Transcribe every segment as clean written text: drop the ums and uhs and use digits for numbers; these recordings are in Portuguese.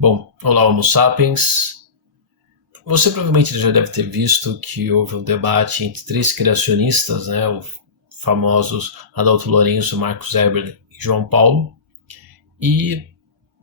Bom, olá Homo sapiens. Você provavelmente já deve ter visto que houve um debate entre três criacionistas, né, os famosos Adalto Lourenço, Marcos Eberle e João Paulo, e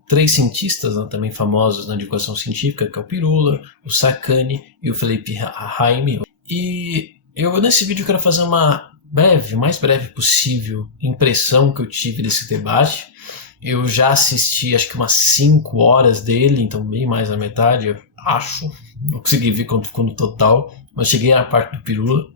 três cientistas, né, também famosos na divulgação científica, que é o Pirula, o Sacani e o Felipe Haime. E nesse vídeo quero fazer uma breve, mais breve possível, impressão que eu tive desse debate. Eu já assisti acho que umas 5 horas dele, então bem mais da metade, eu acho. Não consegui ver quanto ficou no total, mas cheguei à parte do Pirula.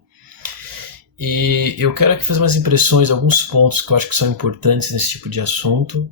E eu quero aqui fazer umas impressões, alguns pontos que eu acho que são importantes nesse tipo de assunto.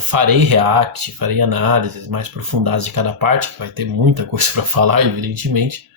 Farei react, farei análises mais aprofundadas de cada parte, que vai ter muita coisa para falar, evidentemente.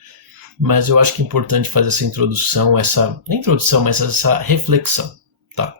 Mas eu acho que é importante fazer essa introdução, mas essa reflexão, tá?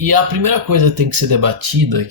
E a primeira coisa que tem que ser debatida,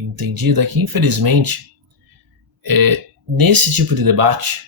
entendida, é que infelizmente nesse tipo de debate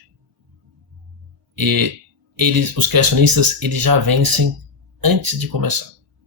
os criacionistas eles já vencem antes de começar.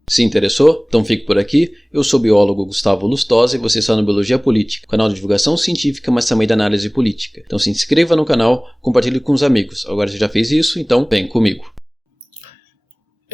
Se interessou? Então fique por aqui. Eu sou o biólogo Gustavo Lustosa e você está no Biologia Política, canal de divulgação científica, mas também da análise política. Então se inscreva no canal, compartilhe com os amigos. Agora você já fez isso, então vem comigo.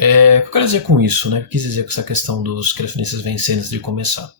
O que eu quero dizer com isso, né? O que eu quis dizer com essa questão dos criacionistas vencendo antes de começar?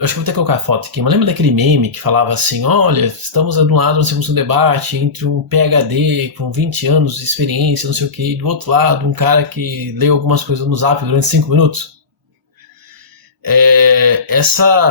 Acho que vou ter que colocar a foto aqui, mas lembra daquele meme que falava assim: olha, estamos de um lado, nós temos um debate entre um PhD com 20 anos de experiência, não sei o que, e do outro lado um cara que leu algumas coisas no Zap durante 5 minutos.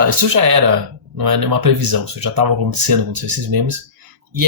Isso já era, não é nenhuma previsão, isso já estava acontecendo esses memes, e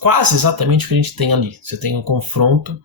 quase exatamente o que a gente tem ali. Você tem um confronto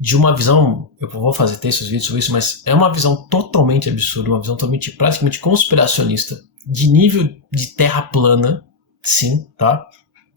de uma visão, eu vou fazer textos, vídeos sobre isso, mas é uma visão totalmente absurda, uma visão praticamente conspiracionista, de nível de terra plana, sim, tá?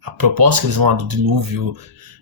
A proposta que eles vão lá do dilúvio,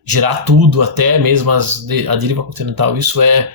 girar tudo, até mesmo a deriva continental, isso é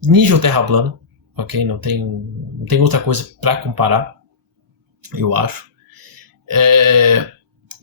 nível terra plana, ok? Não tem outra coisa para comparar, eu acho.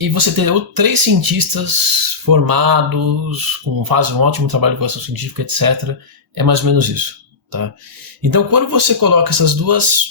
E você tem três cientistas formados, fazem um ótimo trabalho de divulgação científica, etc. É mais ou menos isso. Tá? Então, quando você coloca essas duas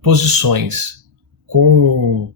posições com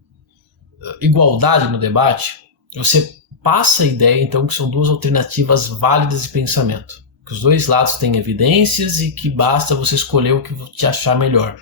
igualdade no debate, você passa a ideia, então, que são duas alternativas válidas de pensamento. Que os dois lados têm evidências e que basta você escolher o que te achar melhor.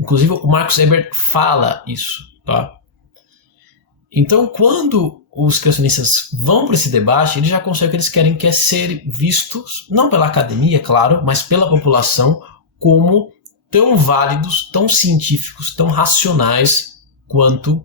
Inclusive, o Marcos Eberle fala isso, tá? Então, quando os criacionistas vão para esse debate, eles já conseguem o que eles querem, que é ser vistos, não pela academia, claro, mas pela população, como tão válidos, tão científicos, tão racionais quanto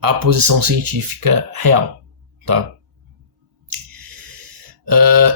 a posição científica real. Tá?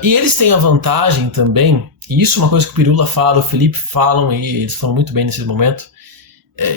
E eles têm a vantagem também, e isso é uma coisa que o Pirula fala, o Felipe falam, e eles falam muito bem nesse momento,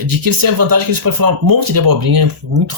de que eles têm a vantagem que eles podem falar um monte de abobrinha muito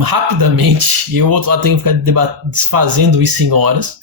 rapidamente, e o outro lado tem que ficar desfazendo isso em horas.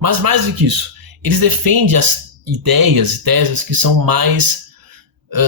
Mas mais do que isso, eles defendem as ideias e teses que são mais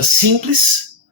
simples,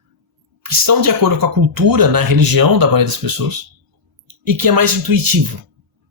que estão de acordo com a cultura, na religião da maioria das pessoas, e que é mais intuitivo.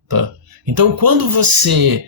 Tá? Então, quando você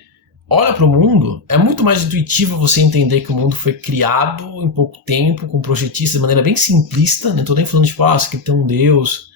olha para o mundo, é muito mais intuitivo você entender que o mundo foi criado em pouco tempo, com projetistas de maneira bem simplista. Não estou nem falando tipo, que tem um Deus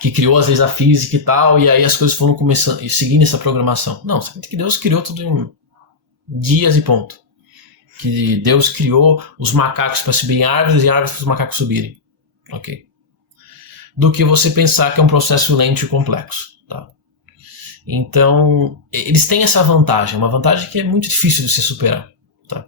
que criou às vezes a física e tal, e aí as coisas foram começando e seguindo essa programação. Não, você que Deus criou tudo em dias e ponto. Que Deus criou os macacos para subir em árvores e árvores para os macacos subirem. Ok. Do que você pensar que é um processo lento e complexo. Tá? Então, eles têm essa vantagem, uma vantagem que é muito difícil de se superar. Tá?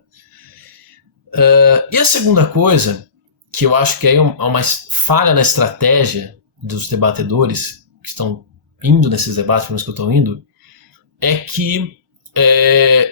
E a segunda coisa, que eu acho que é uma falha na estratégia dos debatedores que estão indo nesses debates, pelo menos que eu estou indo, é que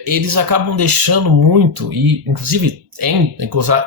eles acabam deixando muito, e inclusive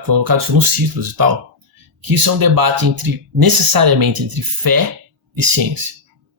colocado isso nos títulos e tal, que isso é um debate necessariamente entre fé e ciência.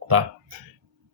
Tá?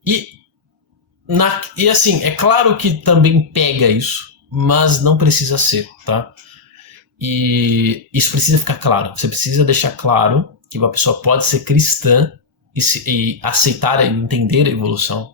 E assim, é claro que também pega isso, mas não precisa ser, tá? E isso precisa ficar claro. Você precisa deixar claro que uma pessoa pode ser cristã e aceitar e entender a evolução,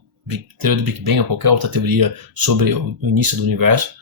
teoria do Big Bang ou qualquer outra teoria sobre o início do universo.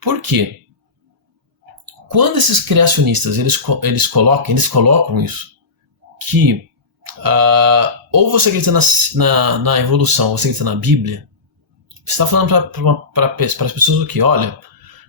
Por quê? quando esses criacionistas eles colocam isso, que ou você acredita na evolução, ou você acredita na Bíblia, você está falando para as pessoas o que? Olha,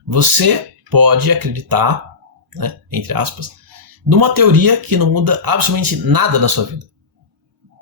você pode acreditar, né, entre aspas, numa teoria que não muda absolutamente nada na sua vida.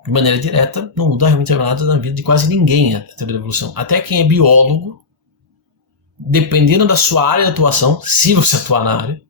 De maneira direta, não muda realmente nada na vida de quase ninguém a teoria da evolução. Até quem é biólogo, dependendo da sua área de atuação, se você atuar na área,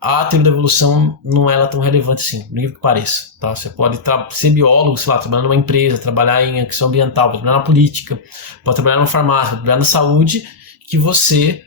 a teoria da evolução não é tão relevante assim, por incrível que pareça. Tá? Você pode ser biólogo, sei lá, trabalhar numa empresa, trabalhar em questão ambiental, pode trabalhar na política, pode trabalhar numa farmácia, pode trabalhar na saúde, que você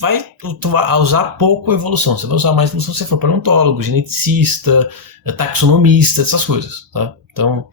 vai usar pouco a evolução. Você vai usar mais a evolução se você for paleontólogo, geneticista, taxonomista, essas coisas. Tá? Então,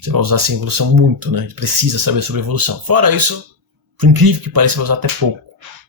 você vai usar assim, a evolução muito, né? A gente precisa saber sobre a evolução. Fora isso, por incrível que pareça, você vai usar até pouco.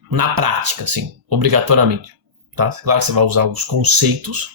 Na prática, assim, obrigatoriamente. Tá? Claro que você vai usar os conceitos,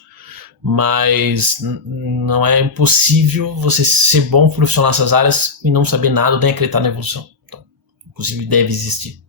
mas não é impossível você ser bom profissional nessas áreas e não saber nada nem acreditar na evolução. Então, inclusive, deve existir.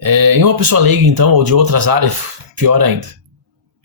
Em uma pessoa leiga, então, ou de outras áreas, pior ainda.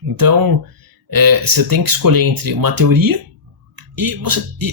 Então, você tem que escolher entre uma teoria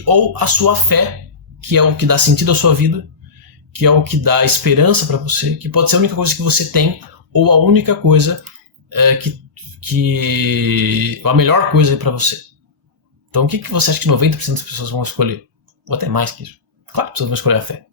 ou a sua fé, que é o que dá sentido à sua vida, que é o que dá esperança para você, que pode ser a única coisa que você tem, ou a única coisa a melhor coisa para você. Então, o que você acha que 90% das pessoas vão escolher? Ou até mais que isso. Claro que as pessoas vão escolher a fé.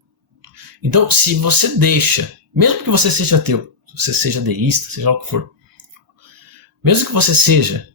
Então, se você deixa, mesmo que você seja ateu, você seja deísta, seja o que for, mesmo que você seja,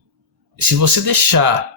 se você deixar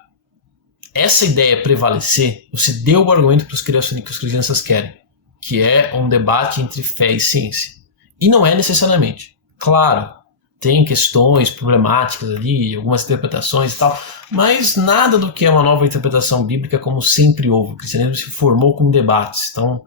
essa ideia prevalecer, você deu o argumento que os crianças querem, que é um debate entre fé e ciência. E não é necessariamente. Claro, tem questões problemáticas ali, algumas interpretações e tal, mas nada do que é uma nova interpretação bíblica como sempre houve. O cristianismo se formou com debates, então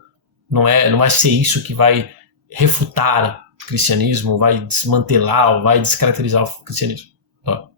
não vai ser isso que vai refutar o cristianismo, vai desmantelar ou vai descaracterizar o cristianismo. Tá?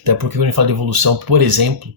Até porque quando a gente fala de evolução, por exemplo,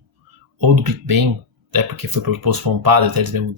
ou do Big Bang, até porque foi proposto por um padre, até eles mesmo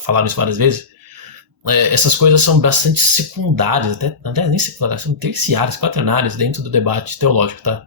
falaram isso várias vezes, essas coisas são bastante secundárias, até nem secundárias, são terciárias, quaternárias dentro do debate teológico, tá?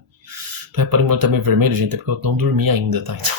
Tô reparando que eu tô meio vermelho, gente, é porque eu não dormi ainda, tá? Então,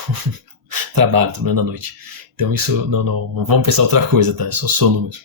trabalhando à noite. Então isso, não vamos pensar outra coisa, tá? É só sono mesmo.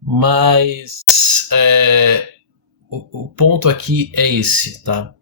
Mas o ponto aqui é esse, tá?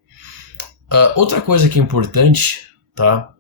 Outra coisa que é importante, tá?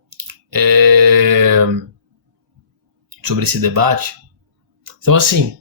Sobre esse debate. Então, assim,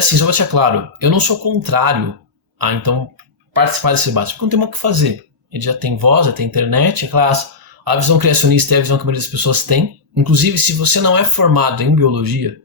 só pra deixar claro, eu não sou contrário a, então, participar desse debate, porque não tem mais o que fazer. Ele já tem voz, já tem internet, é claro, a visão criacionista é a visão que a maioria das pessoas tem. Inclusive, se você não é formado em biologia,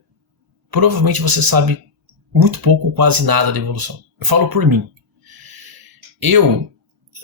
provavelmente você sabe muito pouco ou quase nada de evolução. Eu falo por mim. Eu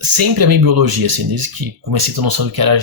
sempre amei biologia, assim, desde que comecei a ter noção do que era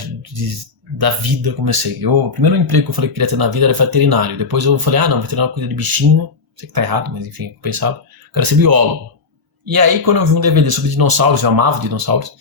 da vida, comecei. O primeiro emprego que eu falei que queria ter na vida era veterinário. Depois eu falei, não, veterinário cuida de bichinho. Sei que tá errado, mas enfim, eu pensava. Eu quero ser biólogo. E aí, quando eu vi um DVD sobre dinossauros, eu amava dinossauros.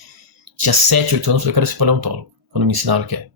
Tinha 7, 8 anos, eu falei, eu quero ser paleontólogo. Quando me ensinaram o que é.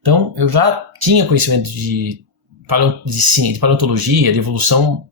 Então, eu já tinha conhecimento de paleontologia, de evolução,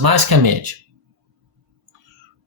mais que a média.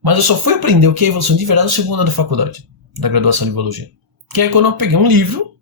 Mas eu só fui aprender o que é evolução de verdade no segundo ano da faculdade, da graduação de biologia. Que é quando eu peguei um livro,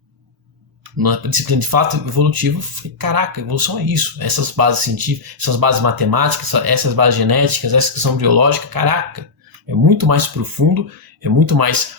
na disciplina de fato evolutivo, falei, caraca, evolução é isso. Essas bases científicas, essas bases matemáticas, essas bases genéticas, essas que são biológicas, caraca, é muito mais profundo, é muito mais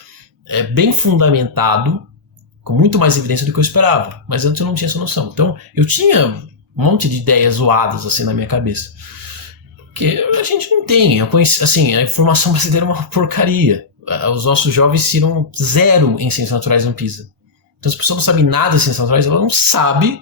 bem fundamentado, com muito mais evidência do que eu esperava. Mas antes eu não tinha essa noção. Então, eu tinha um monte de ideias zoadas assim na minha cabeça. Porque a gente não tem. Eu conheci, assim, a informação brasileira é uma porcaria. Os nossos jovens tiram 0 em ciências naturais no PISA. Então, se a pessoa não sabe nada de ciências naturais, ela não sabe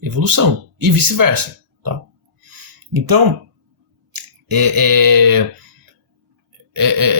evolução. E vice-versa. Tá? Então, é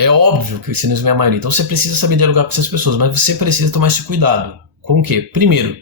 óbvio que o cristianismo é a maioria. Então, você precisa saber dialogar com essas pessoas, mas você precisa tomar esse cuidado. Com o quê? Primeiro,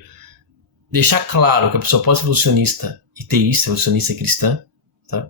deixar claro que a pessoa pode ser evolucionista e teísta, evolucionista e cristã. Tá?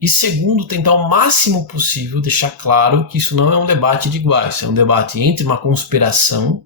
E segundo, tentar o máximo possível deixar claro que isso não é um debate de iguais, é um debate entre uma conspiração,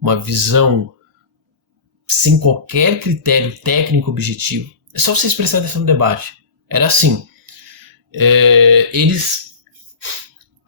uma visão sem qualquer critério técnico objetivo. É só vocês prestarem atenção no debate. Era assim, eles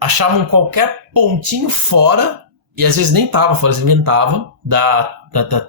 achavam qualquer pontinho fora, e às vezes nem estava fora, eles inventavam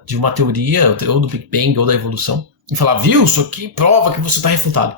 de uma teoria, ou do Big Bang, ou da evolução, e falavam, viu, isso aqui prova que você está refutado.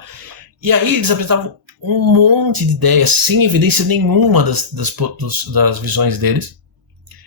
E aí eles apresentavam um monte de ideias, sem evidência nenhuma das visões deles.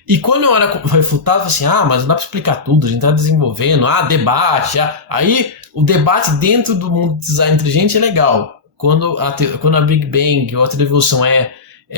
E quando eu era refutado, assim, mas não dá para explicar tudo, a gente está desenvolvendo, debate, aí o debate dentro do mundo do design inteligente é legal. Quando a Big Bang ou a teoria da evolução é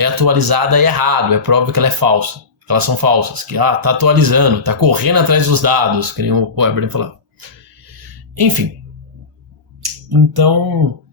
atualizada, é errado, é prova que ela é falsa, que elas são falsas, que tá atualizando, tá correndo atrás dos dados, que nem o Eberlin falava. Enfim. Então,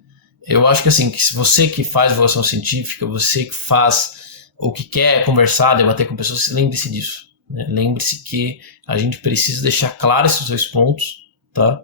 eu acho que assim, que se você que faz divulgação científica, você que faz ou que quer conversar, debater com pessoas, lembre-se disso. Né? Lembre-se que a gente precisa deixar claro esses dois pontos, tá?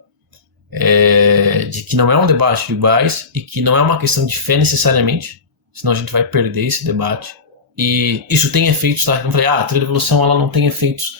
De que não é um debate de iguais e que não é uma questão de fé necessariamente, senão a gente vai perder esse debate. E isso tem efeitos, tá? Eu falei, a teoria da evolução ela não tem efeitos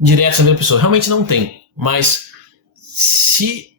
diretos na vida da pessoa. Realmente não tem, mas se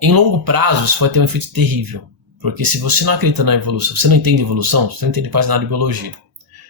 em longo prazo isso vai ter um efeito terrível. Porque se você não acredita na evolução, você não entende evolução, você não entende quase nada de biologia.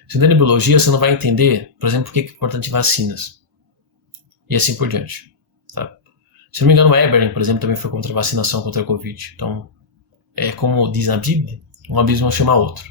Se você entende biologia, você não vai entender, por exemplo, por que é importante vacinas. E assim por diante. Tá? Se não me engano, o Eberlin, por exemplo, também foi contra a vacinação contra a Covid. Então, como diz na Bíblia, um abismo chama outro.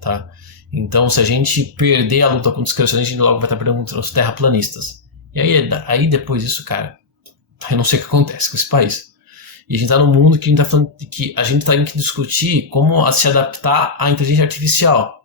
Tá? Então, se a gente perder a luta contra os criacionistas, a gente logo vai estar perdendo contra os terraplanistas. E aí depois disso, cara, eu não sei o que acontece com esse país. E a gente está num mundo que a gente está falando que a gente tem que discutir como se adaptar à inteligência artificial.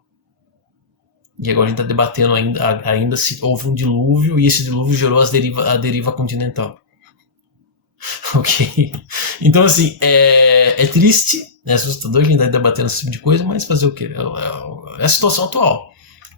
E agora a gente está debatendo ainda se houve um dilúvio e esse dilúvio gerou a deriva continental. Ok? Então, assim, é triste, é assustador a gente estar debatendo esse tipo de coisa, mas fazer o quê? É a situação atual.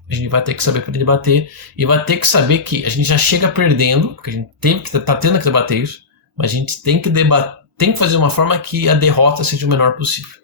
A gente vai ter que saber para debater e vai ter que saber que a gente já chega perdendo, porque a gente tá tendo que debater isso, mas a gente tem que fazer uma forma que a derrota seja o menor possível.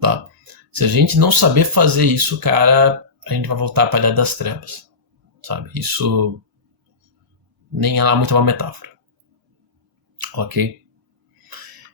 Tá? Se a gente não saber fazer isso, cara, a gente vai voltar para a Idade das Trevas. Sabe? Isso nem é lá muito uma metáfora. Ok?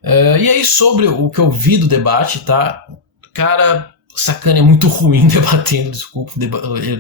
E aí, sobre o que eu vi do debate, tá? Cara, Sacani é muito ruim debatendo, desculpa.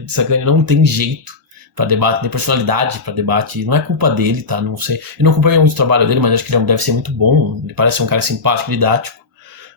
Sacani não tem jeito para debate, nem personalidade para debate. Não é culpa dele, tá? Não sei. Eu não acompanho muito o trabalho dele, mas acho que ele deve ser muito bom. Ele parece ser um cara simpático, didático.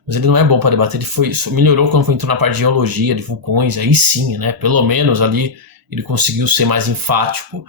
Mas ele não é bom para debater. Ele melhorou quando entrou na parte de geologia, de vulcões. Aí sim, né? Pelo menos ali ele conseguiu ser mais enfático.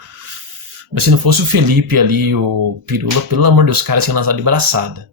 Mas se não fosse o Felipe ali, o Pirula, pelo amor de Deus, os caras iam nascer de braçada.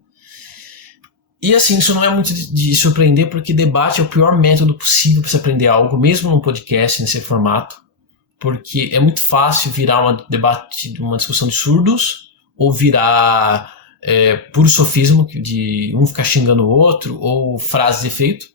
E assim, isso não é muito de surpreender, porque debate é o pior método possível para se aprender algo, mesmo num podcast, nesse formato. Porque é muito fácil virar um debate, uma discussão de surdos, ou virar puro sofismo, de um ficar xingando o outro, ou frases de efeito.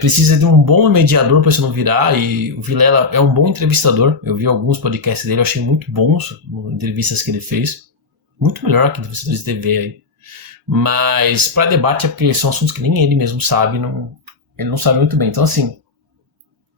Precisa de um bom mediador para você não virar, e o Vilela é um bom entrevistador. Eu vi alguns podcasts dele, eu achei muito bons, entrevistas que ele fez. Muito melhor que entrevistadores de TV aí. Mas para debate é porque são assuntos que nem ele mesmo sabe, ele não sabe muito bem. Então assim,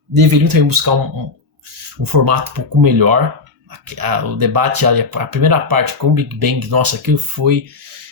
deveriam também buscar um formato um pouco melhor. O debate, a primeira parte com o Big Bang, nossa, aquilo foi...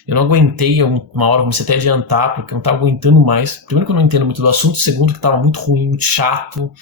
Eu não aguentei, uma hora comecei até a adiantar, porque eu não estava aguentando mais. Primeiro que eu não entendo muito do assunto, segundo que estava muito ruim, muito chato.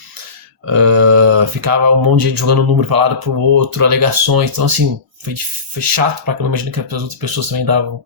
Ficava um monte de gente jogando número para lado para o outro, alegações. Então assim, foi chato pra caramba. Imagino que as outras pessoas também devem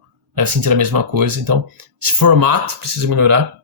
sentir a mesma coisa. Então, esse formato precisa melhorar.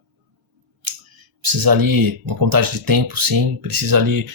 Precisa ali uma contagem de tempo, sim. Precisa ali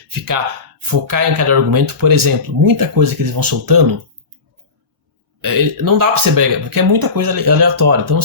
focar em cada argumento. Por exemplo, muita coisa que eles vão soltando, não dá pra ser brega, porque é muita coisa aleatória. Então,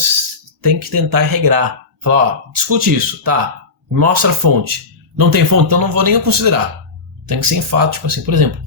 tem que tentar regrar. Falar, discute isso, tá? Mostra a fonte. Não tem fonte, então não vou nem considerar. Tem que ser enfático, assim. Por exemplo,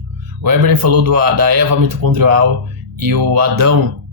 o Eberlin falou da Eva mitocondrial e o Adão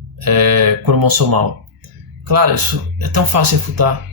cromossomal. Claro, isso é tão fácil refutar.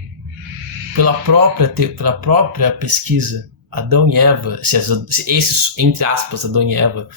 Pela própria pesquisa, Adão e Eva, esses, entre aspas, Adão e Eva,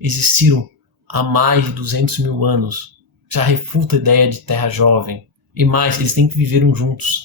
existiram há mais de 200 mil anos. Já refuta a ideia de terra jovem. E mais, eles têm que viveram juntos.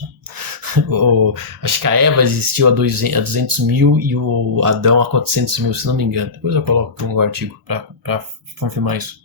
Acho que a Eva existiu há 200 mil e o Adão há 400 mil, se não me engano. Depois eu coloco aqui um artigo para confirmar isso.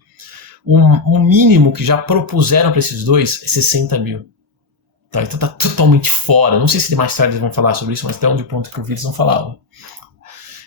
O mínimo que já propuseram para esses dois é 60 mil. Tá? Então tá totalmente fora. Não sei se mais tarde eles vão falar sobre isso, mas até onde ponto que eu vi eles não falavam.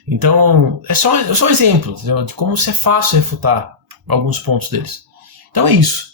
Então, é só um exemplo, entendeu? De como é fácil refutar alguns pontos deles. Então é isso.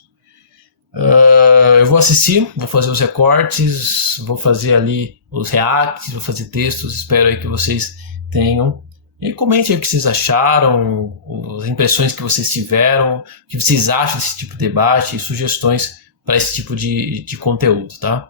Eu vou assistir, vou fazer os recortes, vou fazer ali os reacts, vou fazer textos, espero aí que vocês tenham. E comente aí o que vocês acharam, as impressões que vocês tiveram, o que vocês acham desse tipo de debate e sugestões para esse tipo de conteúdo, tá?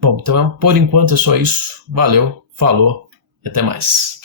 Bom, então por enquanto é só isso. Valeu, falou e até mais.